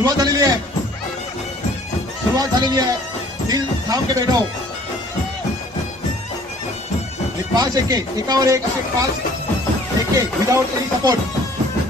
सुरुवात झालेली आहे, सुरुवात झालेली आहे. दिल थांब के बैठो. 5 एकावर एक असे 5 एके विदाउट एनी सपोर्ट,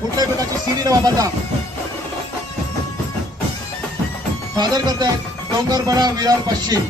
कुठल्याही प्रकारची सीडी न वापरता सादर करतायत डोंगरपाडा विरार पश्चिम.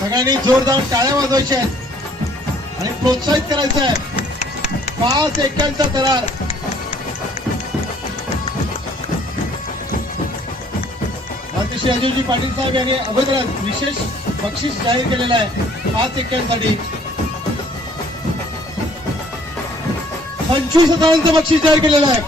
सगळ्यांनी जोरदार टाळ्या वाजवायच्या आहेत आणि प्रोत्साहित करायचं आहे. 5 एक्यांचा तरार. श्री अजयजी पाटील साहेब यांनी अगोदरच विशेष बक्षीस जाहीर केलेलं आहे 5 एक्यांसाठी. 25,000चं बक्षीस जाहीर केलेलं आहे.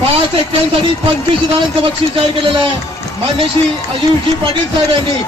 5 एक्यांसाठी 25,000चं बक्षीस जाहीर केलेलं आहे. मान्य श्री अजयजी पाटील साहेब यांनी,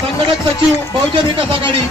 संघटक सचिव बहुजन विकास आघाडी.